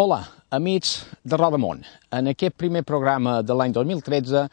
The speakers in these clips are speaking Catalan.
Hola, amics de Rodamont. En aquest primer programa de l'any 2013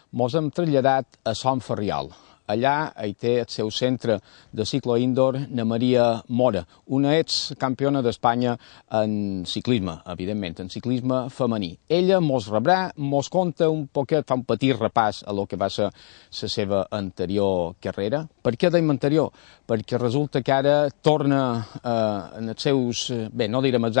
mos hem traslladat a Son Ferriol. Allà hi té el seu centre de ciclo indoor na Maria Mora, una excampiona d'Espanya en ciclisme, evidentment, en ciclisme femení. Ella mos rebrà, mos conta un poquet, fa un petit repàs a lo que va ser la seva anterior carrera. Per què dèiem anterior? Perquè resulta que ara torna en els seus, bé, no direm els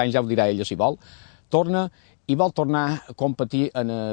anys, ja ho dirà ella si vol, torna i vol tornar a competir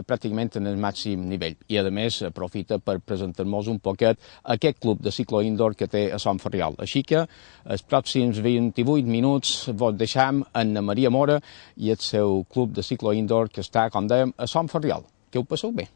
pràcticament en el màxim nivell. I, a més, aprofita per presentar-nos un poquet aquest club de ciclo indoor que té a Son Ferriol. Així que, els pròxims 28 minuts vos deixam en Maria Mora i el seu club de ciclo indoor que està, com dèiem, a Son Ferriol. Que ho passeu bé.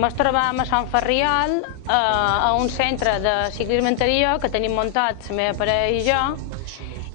Ens trobam a Son Ferriol, a un centre de ciclisme interior que tenim muntat la meva parella i jo.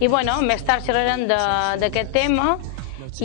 I més tard xerrarem d'aquest tema.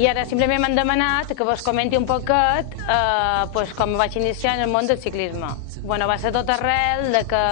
I ara simplement m'han demanat que vos comenti un poquet com vaig iniciar en el món del ciclisme. Va ser tot arrel de que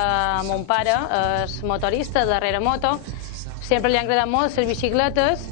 mon pare és motorista de darrere moto, sempre li han agradat molt les bicicletes.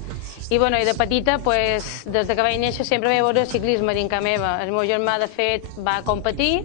I de petita, des que vaig néixer, sempre vaig veure ciclisme dins casa meva. El meu germà, de fet, va competir.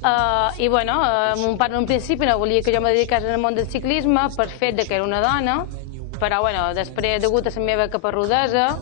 I mon pare, en un principi, no volia que jo me dediqués al món del ciclisme per fet que era una dona, però després, degut a la meva caparrudesa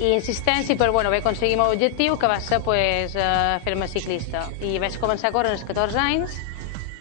i insistència, vaig aconseguir el meu objectiu, que va ser fer-me ciclista. I vaig començar a córrer als 14 anys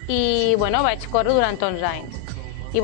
i vaig córrer durant 11 anys. I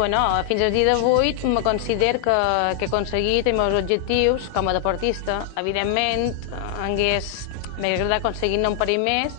fins al dia d'avui me considero que he aconseguit els meus objectius com a deportista. Evidentment, m'hauria agradat aconseguir-ne un parell més,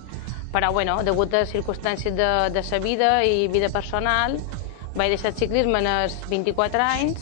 però degut a circumstàncies de la vida i vida personal, vaig deixar el ciclisme als 24 anys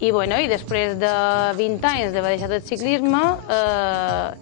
i després de 20 anys d'haver deixat el ciclisme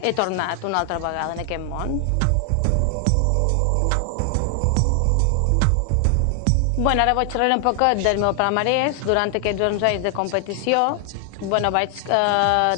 he tornat una altra vegada en aquest món. Ara vaig xerrar un poquet del meu palmarès durant aquests 11 anys de competició. Vaig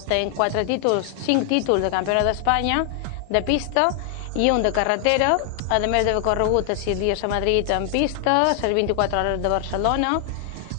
tenir 5 títols de campiona d'Espanya de pista i un de carretera, a més d'haver corregut a 6 dies a Madrid en pista, a les 24 hores de Barcelona,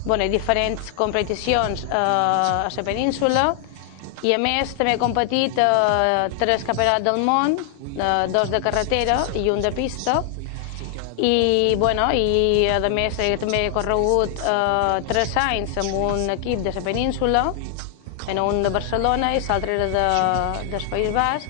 i diferents competicions a la península. I a més també he competit a 3 campionats del món, 2 de carretera i un de pista. I a més també he corregut 3 anys amb un equip de la península, un de Barcelona i l'altre era del País Basc.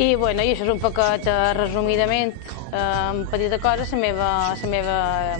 I això és un poquet, resumidament, en petita cosa, la meva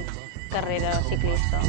carrera ciclista.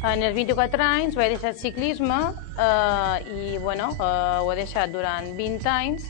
En els 24 anys vaig deixar el ciclisme i ho he deixat durant 20 anys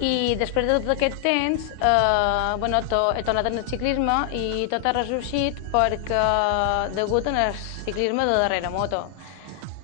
i després de tot aquest temps he tornat en el ciclisme i tot ha ressorgit perquè degut al ciclisme de darrere moto.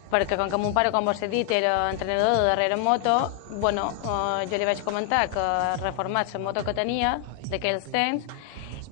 Perquè com que mon pare, com vos he dit, era entrenador de darrere moto, jo li vaig comentar que reformat la moto que tenia d'aquells temps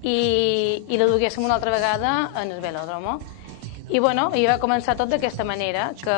i la duguéssim una altra vegada en el velòdromo. I va començar tot d'aquesta manera, que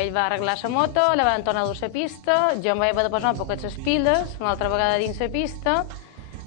ell va arreglar la moto, la van tornar a dur a la pista, jo em vaig haver de posar un poquet les piles, una altra vegada dins la pista,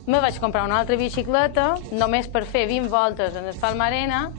me vaig comprar una altra bicicleta, només per fer 20 voltes en el Palmarena,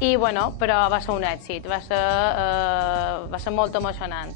però va ser un èxit, va ser molt emocionant.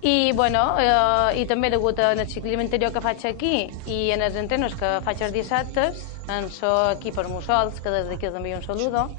I també degut al ciclisme interior que faig aquí i en els entrenos que faig els dissabtes, en soc aquí per Mussols, que des d'aquí els envio un saludo,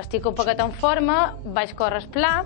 estic un poquet en forma, vaig córrer el pla,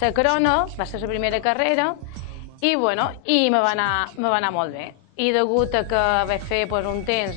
la crono, va ser la primera carrera, i me va anar molt bé. I degut a que vaig fer un temps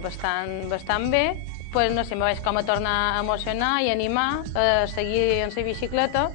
bastant bé, me vaig com a tornar a emocionar i animar a seguir en la bicicleta,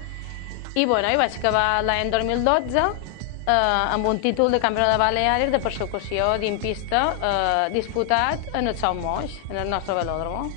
i vaig acabar l'any 2012 amb un títol de campió de Baleares de persecució dins pista disputat en el Son Moix, en el nostre velòdromo.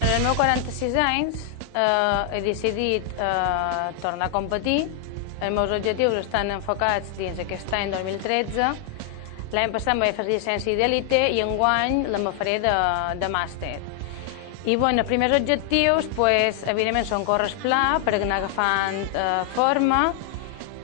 En els meus 46 anys he decidit tornar a competir. Els meus objectius estan enfocats dins aquest any 2013. L'any passat em vaig fer llicència d'élite i enguany la me faré de màster. I els primers objectius, evidentment, són córrer pla per anar agafant forma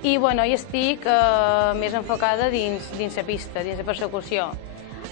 i hi estic més enfocada dins la pista, dins la persecució.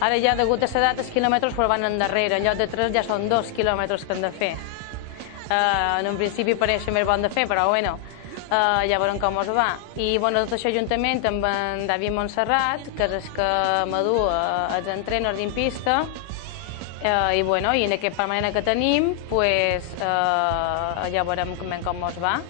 Ara ja, degut a l'edat, els quilòmetres van endarrere, en lloc de 3 ja són 2 quilòmetres que hem de fer. En un principi pareix més bon de fer, però bueno, ja veurem com es va. I tot això juntament amb en David Montserrat, que és el que m'adu els entrenors dins pista, i en aquest permanent que tenim, ja veurem com es va.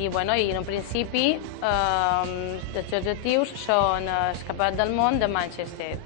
I en un principi els objectius són el Campionat del món de Manchester.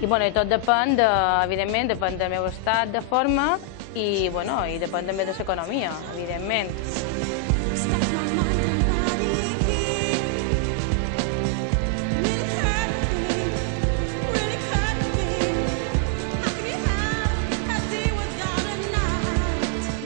I tot depèn, evidentment, depèn del meu estat de forma i depèn també de l'economia, evidentment.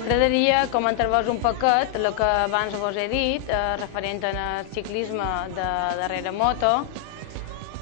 M'agradaria comentar-vos un poquet el que abans vos he dit, referent al ciclisme de darrere moto,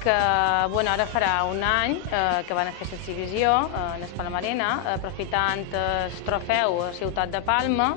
que ara farà un any que van fer l'exhibició en el Palmarena, aprofitant el trofeu a Ciutat de Palma,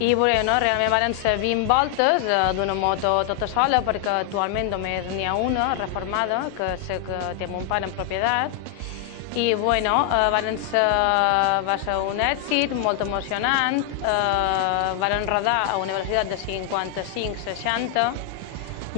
i realment van ser 20 voltes d'una moto tota sola, perquè actualment només n'hi ha una reformada, que és la que té mon pare en propietat, i va ser un èxit molt emocionant. Van rodar a una velocitat de 55-60.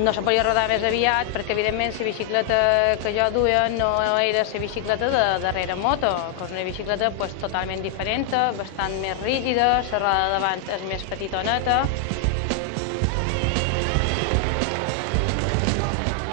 No se podia rodar més aviat perquè, evidentment, la bicicleta que jo duia no era la bicicleta de darrere moto, que és una bicicleta totalment diferent, bastant més rígida, la roda de davant és més petitoneta.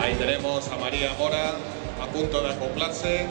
Ahí tenemos a María Mora a punto de acoplarse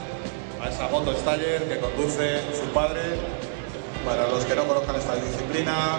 a esa moto Staller que conduce su padre. Para los que no conozcan esta disciplina,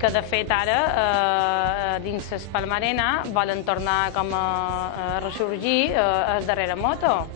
que de fet ara, dins el Palmarena, volen tornar com a ressorgir el darrere moto.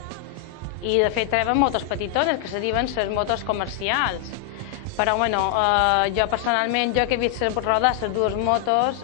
I de fet treuen motos petitones, que se diuen les motos comercials. Però jo personalment, jo que he vist rodar les dues motos,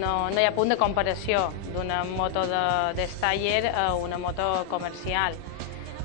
no hi ha punt de comparació d'una moto de Staller a una moto comercial.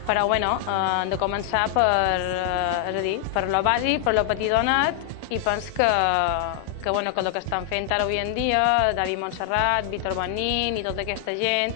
Però hem de començar per lo bàsic, per lo petitonet, i penso que el que estan fent ara avui en dia, David Montserrat, Víctor Bonin i tota aquesta gent,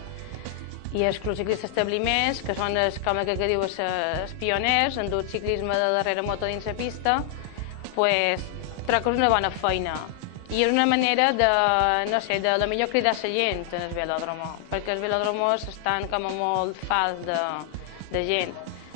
i els clubs ciclistes establiments, que són, com que diu, els pioners en dur ciclisme de darrere moto dins la pista, trobo que és una bona feina. I és una manera de, no sé, de millor cridar la gent en el velòdromo, perquè els velòdromos estan com a molt falts de gent.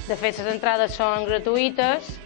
De fet, les entrades són gratuïtes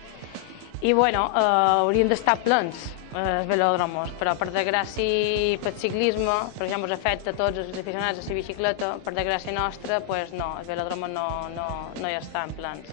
i, haurien d'estar plens els velòdromos, però per desgràcia pel ciclisme, per exemple, ens afecta a tots els aficionats a la bicicleta, per desgràcia nostra, no, els velòdromos no hi estan plens.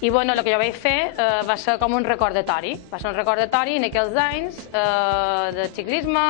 I el que jo vaig fer va ser com un recordatori. Va ser un recordatori en aquells anys de ciclisme,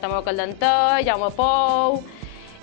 Tomeu Caldenter, Jaume Pou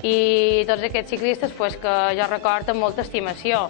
i tots aquests ciclistes que jo recordo amb molta estimació.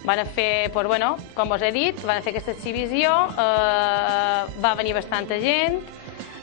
Van fer, com us he dit, van fer aquesta exhibició, va venir bastanta gent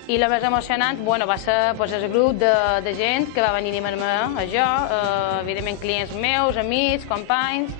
i el més emocionant va ser el grup de gent que va venir a jo, evidentment clients meus, amics, companys,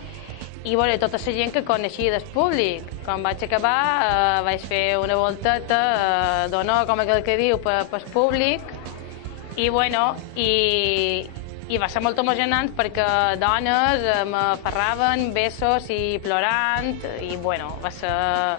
i tota la gent que coneixia del públic. Quan vaig acabar vaig fer una volteta d'honor, com aquell que diu, pel públic, i va ser molt emocionant perquè dones m'aferraven, besos i plorant, i va ser,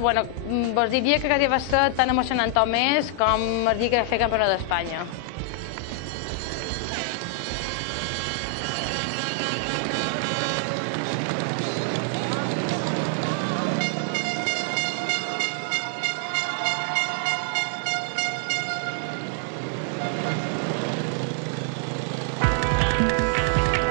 vos diria que quasi va ser tan emocionant o més com el dia que vaig fer campiona d'Espanya.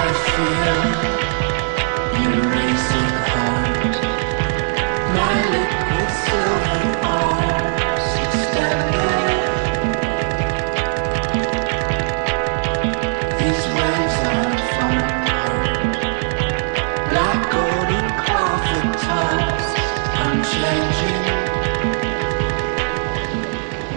I feel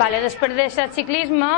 Vale, després de deixar el ciclisme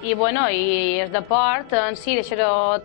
i el deport en si, deixar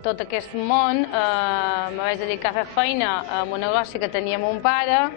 tot aquest món, me vaig dedicar a fer feina en un negoci que tenia mon pare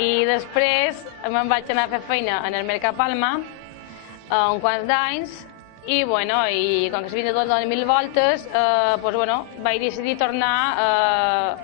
i després me'n vaig anar a fer feina en el Mercapalma uns quants d'anys i com que s'havien de donar 1.000 voltes, vaig decidir tornar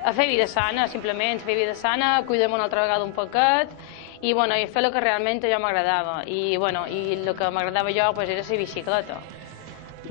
a fer vida sana, simplement fer vida sana, cuidar-me una altra vegada un poquet i fer el que realment jo m'agradava. I el que m'agradava jo era la bicicleta.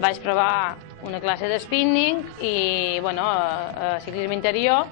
Vaig provar una classe de spinning i a ciclisme interior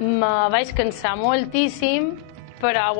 me vaig cansar moltíssim, però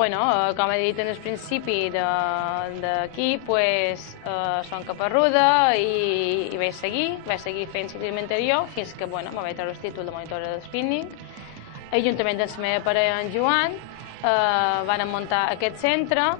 com he dit en el principi d'aquí, som caparruda i vaig seguir fent ciclisme interior fins que me vaig treure el títol de monitora de spinning. Juntament amb la meva parella, en Joan, van muntar aquest centre,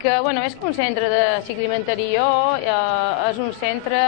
que és com un centre de ciclisme interior, és un centre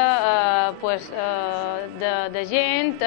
de gent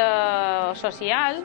social,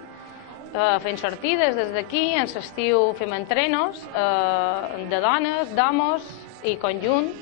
fent sortides des d'aquí, en l'estiu fem entrenos de dones, d'homes i conjunt,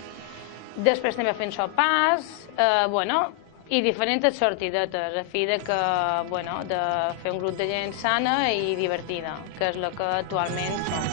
després també fem sopars, i diferents sortidetes, a fi de fer un grup de gent sana i divertida, que és el que actualment som.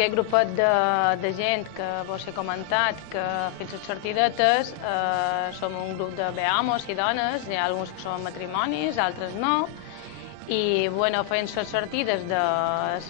Aquest grupet de gent que vos he comentat que fins les sortidetes som un grup de homes i dones, hi ha alguns que són matrimonis, altres no, i fem les sortides de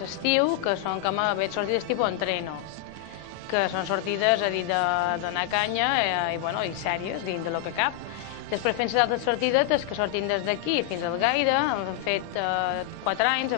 l'estiu, que són com a sortides tipus entrenos, que són sortides d'anar a canya i sèries dins del que cap. Després fem les altres sortidetes que sortim des d'aquí fins al Gaire, hem fet 4 anys,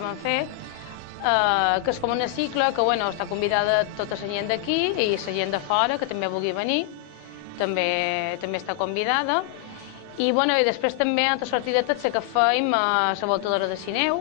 que és com una cicle que està convidada tota la gent d'aquí i la gent de fora que també vulgui venir, també està convidada. I després també altres sortidetes que fem a la voltadora de Sineu.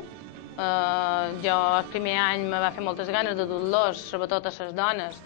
Jo el primer any me va fer moltes ganes de dur-los, sobretot a les dones,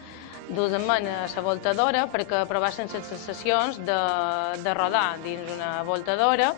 dur-me a la voltadora perquè provassin les sensacions de rodar dins una voltadora.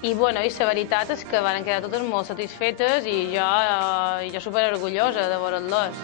I la veritat és que van quedar totes molt satisfetes i jo superorgullosa de veure-les.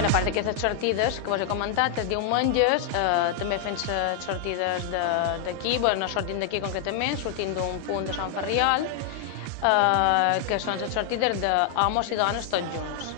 A part d'aquestes sortides que vos he comentat, els diumenges també fem les sortides d'aquí, no sortim d'aquí concretament, sortim d'un punt de Sant Ferriol, que són les sortides d'homes i dones tots junts.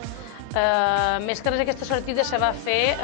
Més que res aquesta sortida se va fer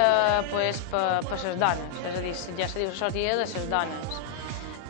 per les dones, és a dir, ja se diu la sortida de les dones,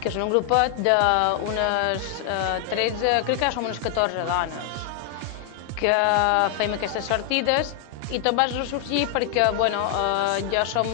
que són un grupet d'unes 13, crec que som unes 14 dones, que fem aquestes sortides. I tot va sorgir perquè, jo som,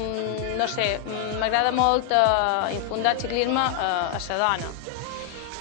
no sé, m'agrada molt infundar el ciclisme a la dona.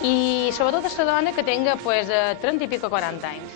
I sobretot a la dona que tenga 30 i pico 40 anys.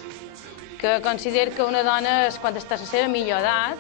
Que considero que una dona és quan està a la seva millor edat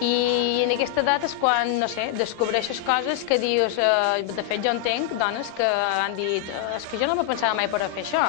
i en aquesta edat és quan, no sé, descobreixes coses que dius, de fet jo entenc dones que han dit és que jo no me pensava mai per fer això.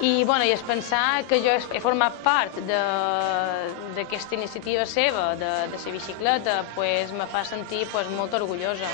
I és pensar que jo he format part d'aquesta iniciativa seva, de la bicicleta, me fa sentir molt orgullosa.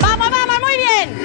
¡Vamos, vamos! ¡Muy bien!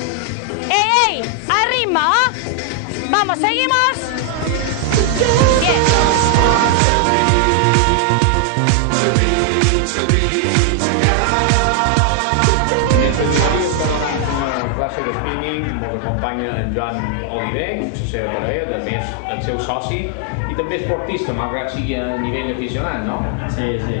la seva parella, a més el seu soci, i també esportista, malgrat sigui a nivell aficionat, no? Sí, sí.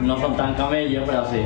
No som tant com ella, però sí.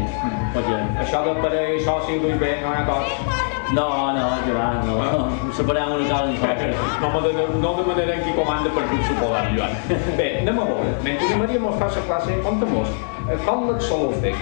Això de parella i soci, Lluís, bé, no hi ha tots? No, que va, no. Separem una cosa en cosa. No demanarem qui comanda per tu suposar, Joan. Bé, anem a veure. Mentre la Maria mos fa la classe, conta-mos com la soleu fer,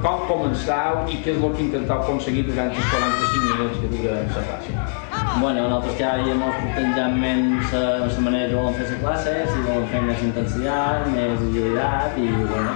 com començau i què és el que intentau aconseguir durant els 45 minuts que dura la classe. Bueno, nosaltres cada dia ens plantegem menys la manera que volem fer la classe, si volem fer més intensitat, més agilitat i, bueno,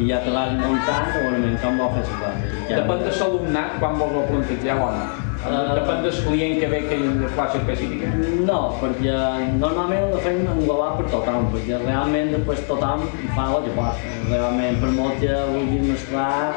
i ja te vas muntant segurament com vol fer la classe. Depèn de l'alumnat quan vols ho plantegeu o no? Depèn del client que ve que hi ha una classe específica? No, perquè normalment la fem englobar per tothom, perquè realment després tothom fa el que pot. Realment, per molt que vulguin mesclar,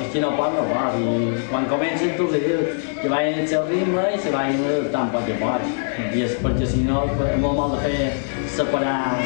és que no pot, i quan comencen tu els dius que vagin al seu ritme i se vagin adaptant pel que pot. I és perquè si no és molt mal de fer separar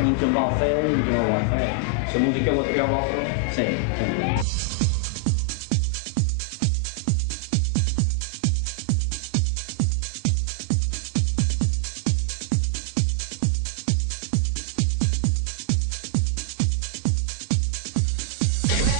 un que vol fer i un que no vol fer. La música la trieu l'altre? Sí, sempre.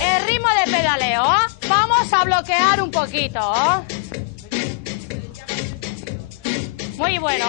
El ritmo de pedaleo, vamos a bloquear un poquito. Muy bueno.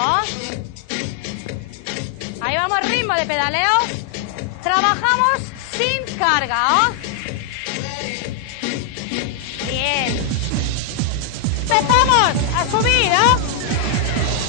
Ahí vamos, ritmo de pedaleo. Trabajamos sin carga. Bien. Empezamos a subir,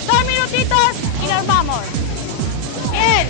2 minutitos y nos vamos. Bien.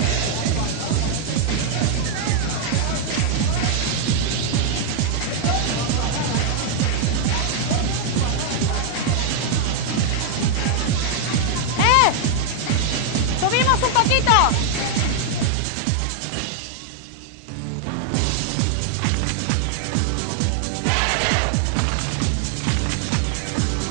Subimos un poquito.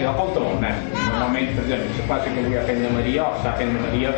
I no compta molt, nen. Normalment, per exemple, la classe que avui ha fet la Maria, o s'ha fet la Maria,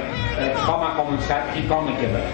com ha començat i com ha quedat?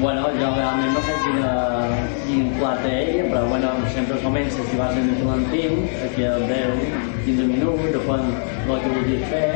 Bueno, jo realment no sé quin pla té ella, però bueno, sempre comença si vas en el lentim, aquí al 10-15 minuts, depèn del que vulguis fer,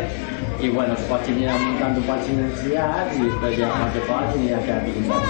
i bueno, es pot anirà muntant un poc silenciat i després ja fa que pots i ja queda pintant.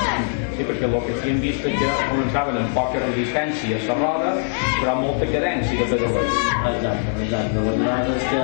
Sí, perquè el que sí hem vist és que començaven amb poca resistència a la roda, però amb molta cadència de pedalers. Exacte. La veritat és que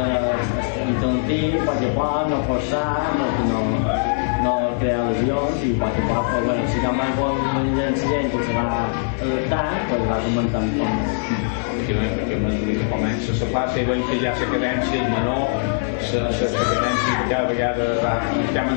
intentar, a poc a poc, no forçar, no crear lesions i a poc a poc, però bueno, si quan vas amb l'incident que se va adaptant, doncs vas augmentant un poc més. Perquè comença la classe i veiem que ja la cadència és menor, la cadència que cada vegada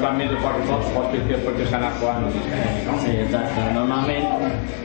va més a poc a poc, perquè s'ha anat provant resistència, no? Sí, exacte. Normalment,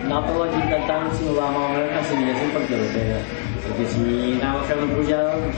nosaltres intentem simular molt més que s'aniguessin per carretera, perquè si anàvem a fer una pujada, doncs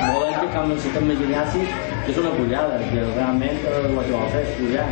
volem que com si t'imaginassis que és una pujada, que realment el que vol fer és pujar.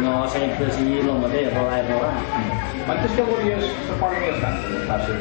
No sempre sigui el mateix, rodar i rodar. Quantes calories se poden gastar en una classe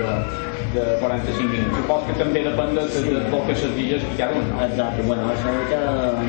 de 45 minuts? Supos que també depèn del que s'exigeix cada un, no? Exacte, bueno, això que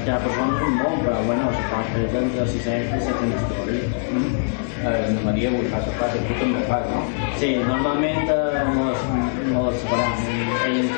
cada persona és un bon, però bueno, se pot fer entre 600 i 700 calories. La Maria avui fa la classe, tu també ho fas, no? Sí, normalment no les separam. Ell en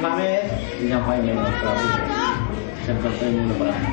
fa més i jo en faig menys, però sí, sempre en fem una parada.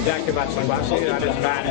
Ja que vaig a la classe, ara es van,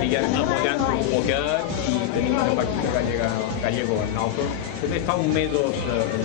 diguem, amollant un poquet i tenim una pràctica gallego en alto. També fa un mes el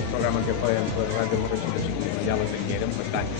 programa que fèiem per Ràdio Borratxí de Ciclisme, ja la tenguérem, per tant,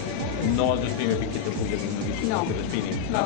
no és el primer pic que te puja una bicicleta de spinning. No,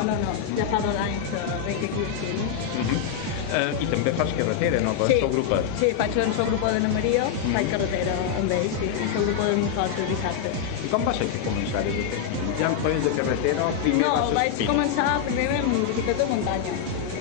ja fa 2 anys que veig aquí al cine. I també fas carretera, no? Sí, el grup? Sí, faig el seu grup d'Anna Maria, faig carretera amb ells, sí, el seu grup de nosaltres el dissabte. I com va ser que començares a fer? Ja em feies de carretera o primer No, vas a vaig començar primer amb bicicleta de muntanya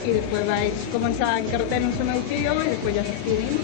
i després vaig començar en carretera amb el meu tio i després ja spinning,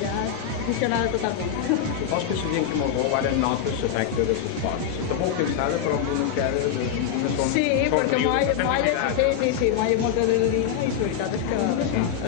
ja aficionada totalment. Supos que la gent que molt veu ara nota l'efecte de l'esport. Està molt cansada, però amb una cara d'una sonrisa. Sí, perquè molla molta adrenalina i la veritat és que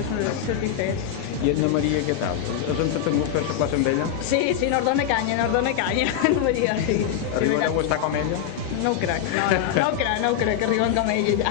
és satisfet. I Anna Maria, què tal? Has entretingut fer la classe amb ella? Sí, nos dona canya, Anna Maria, sí. Arribareu a estar com ella? No ho crec, no ho crec que arriben com ella ja.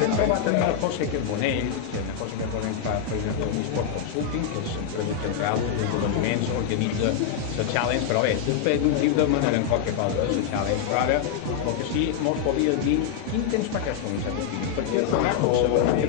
Hem trobat amb José Carbonell, que José Carbonell fa, per exemple, un Sport Consulting, que és l'empresa central d'esdeveniments, organitza la Challenge, però bé, després d'un tio de manera en qualque cosa, la Challenge, però ara, el que sí, mos podies dir, quin temps fa que has començat a spinning? Perquè que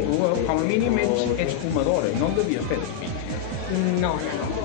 tu, com a mínim, ets fumadora, no en devies fer de spinning. No.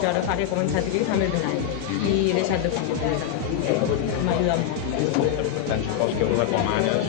Jo ara fa que he començat aquí fa més d'un any i he deixat de fumar. M'ha ajudat molt. Per tant, supos que ho recomanes.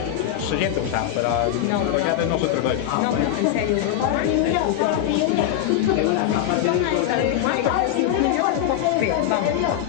La gent ho sap, però a vegades no s'atreveix. No, però en sèrio, ho recomano.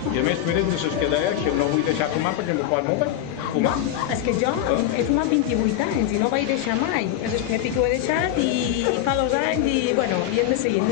I a més, tu eres de les que deies que no vull deixar fumar perquè m'ho pot molt bé. Fumar? És que jo he fumat 28 anys i no vaig deixar mai. És espètic que ho he deixat i fa 2 anys i, bueno, i hem de seguir,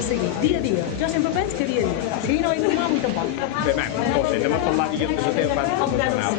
dia a dia. Jo sempre penso que dia a dia. Si no vaig fumar, avui tampoc. Bé, José, anem a parlar, diguem, de la teva part professional.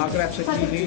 Malgrat la crisi,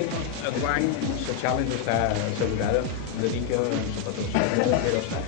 enguany, la Challenge està assegurada, dedica la patrocina d'Iberostar.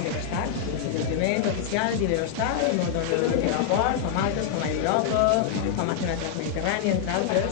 Iberostar, els oficials d'Iberostar, molt d'aeroport, fa Malta, fa Europa, fa Nacional Transmediterrània, entre altres.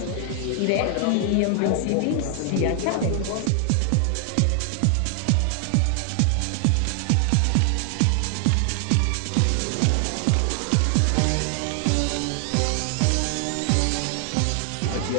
I bé, i en principi sí hi ha Challenge.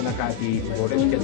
Ana Cati Bores, que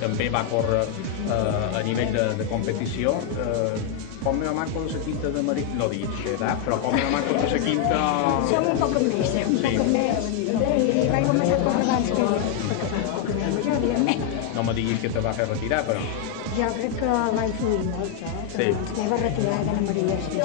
també va córrer a nivell de competició. Com me manco de la quinta de Marí, no dic d'edat, però com me manco de la quinta... Som un poc més, un poc més. I vaig començar a córrer abans que ella, perquè fa un poc més major, evidentment. No me diguis que te va fer retirar, però... Jo crec que va influir molt, Sí. Me va retirar de la Maria, sí.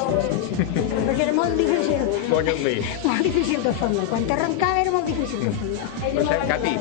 Perquè era molt difícil. Molt difícil de fer-la. Quan t'arrencava era molt difícil de fer-la. Per cert, Cati,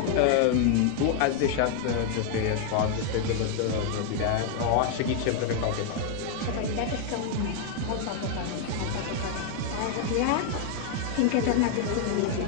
tu has deixat de fer esport després de retirat o has seguit sempre fent qualque cosa? La veritat és que molt poca cosa. Vaig retirar fins que he tornat a fer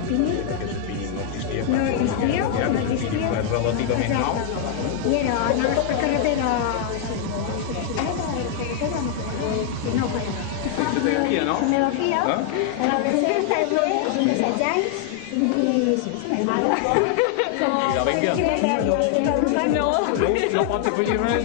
spinning. Perquè el spinning no existia. No existia. El spinning és relativament nou. I era anar per carretera i no ho feia. La teva filla, no? La meva filla, la tercera està bé, 16 anys, i sí, és mala. I la venga? No pots afegir res?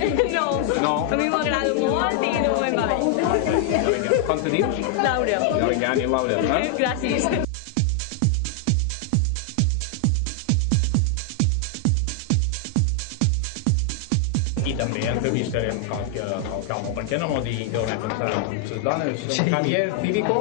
No. A mi m'agrada molt i no em va bé. La venga, com te dius? Laura. La venga, ni Laura. Gràcies. I també entrevistarem qualque home. Per què no m'ho digui que haurem pensat? Les dones, Javier Cívico,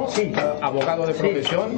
abogado de profesión,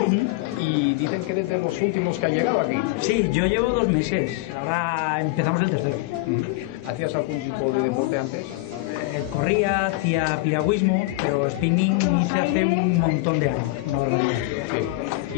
y dicen que eres de los últimos que ha llegado aquí. Sí, yo llevo 2 meses, ahora empezamos el tercero. ¿Hacías algún tipo de deporte antes? Corría, hacía piragüismo, pero spinning hice hace un montón de años, una barbaridad. Sí.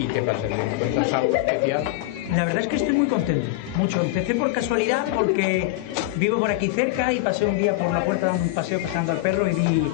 ¿Y qué pasa? ¿Le encuentras algo especial? La verdad es que estoy muy contento, mucho. Empecé por casualidad porque vivo por aquí cerca y pasé un día por la puerta dando un paseo pasando al perro y vi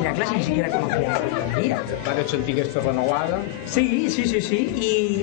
la clase, ni siquiera conocía la guía. ¿Vas sentir que estás renovada? Sí.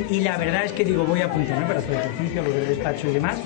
Y la verdad es que digo, voy a apuntarme para hacer ejercicio, volver al despacho y demás.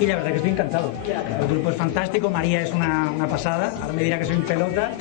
Y la verdad que estoy encantado. El grupo es fantástico, María es una pasada. Ahora me dirá que soy un pelota,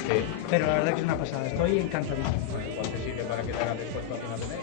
pero la verdad que es una pasada. Estoy encantado. Igual te sirve para que te hagas después para final de mes.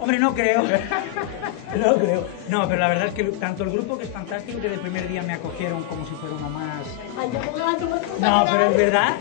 Hombre, no creo. No creo. No, pero la verdad es que tanto el grupo, que es fantástico, que del primer día me acogieron como si fuera uno más. No, pero es verdad.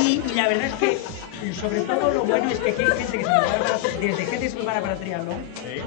Y la verdad es que, sobre todo, lo bueno es que aquí hay gente que se prepara desde gente que se prepara para triatlón,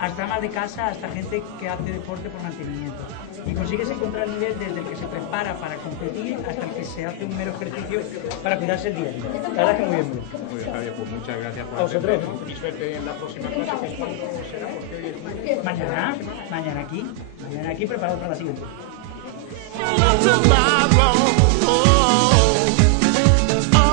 hasta amas de casa, hasta gente que hace deporte por mantenimiento. Y consigues encontrar el nivel desde el que se prepara para competir hasta el que se hace un mero ejercicio para cuidarse el día a día. La verdad que muy bien. Muy bien, Javier, pues muchas gracias por vosotros. Y suerte en la próxima clase, que ¿cuándo será? Porque hoy es Mañana aquí, preparado para la siguiente.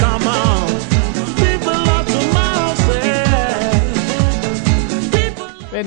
Come on, people of tomorrow.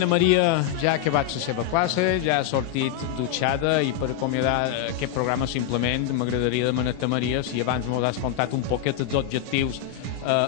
Anna Maria ja ha acabat la seva classe, ja ha sortit dutxada i per acomiadar aquest programa simplement m'agradaria demanar-te, Maria, si abans m'ho has contat un poquet els objectius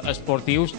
esportius.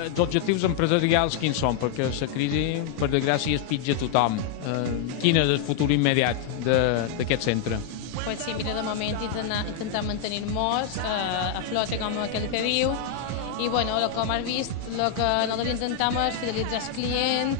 Els objectius empresarials quins són? Perquè la crisi, per desgràcia, es pitja a tothom. Quin és el futur immediat d'aquest centre? Pues sí, mira, de moment intentar mantenir-nos a flote, com aquell que diu, i bueno, com has vist, el que nosaltres intentem és fidelitzar el client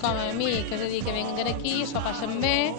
com a mi, que és a dir, que venguen aquí, s'ho passen bé,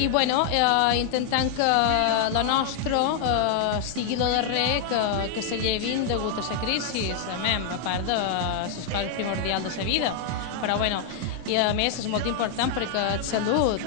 i bueno, intentant que la nostra sigui la darrer que se llevin degut a la crisi, a part de les coses primordials de la vida. Però bueno, i a més és molt important perquè salut,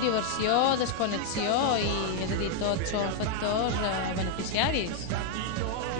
diversió, desconnexió, i és a dir, tots són factors beneficiaris.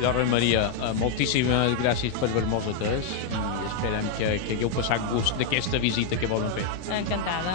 I doncs, Maria, moltíssimes gràcies per haver-nos atès i esperem que hagueu passat gust d'aquesta visita que volem fer. Encantada.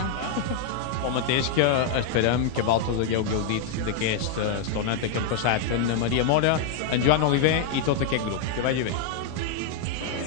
El mateix que esperem que vosaltres hagueu gaudit d'aquesta estoneta que hem passat amb Anna Maria Mora, en Joan Oliver i tot aquest grup. Que vagi bé.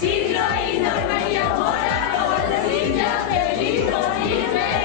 Ciclo Indoor Maria Mora, por Sevilla, feliz y feliz.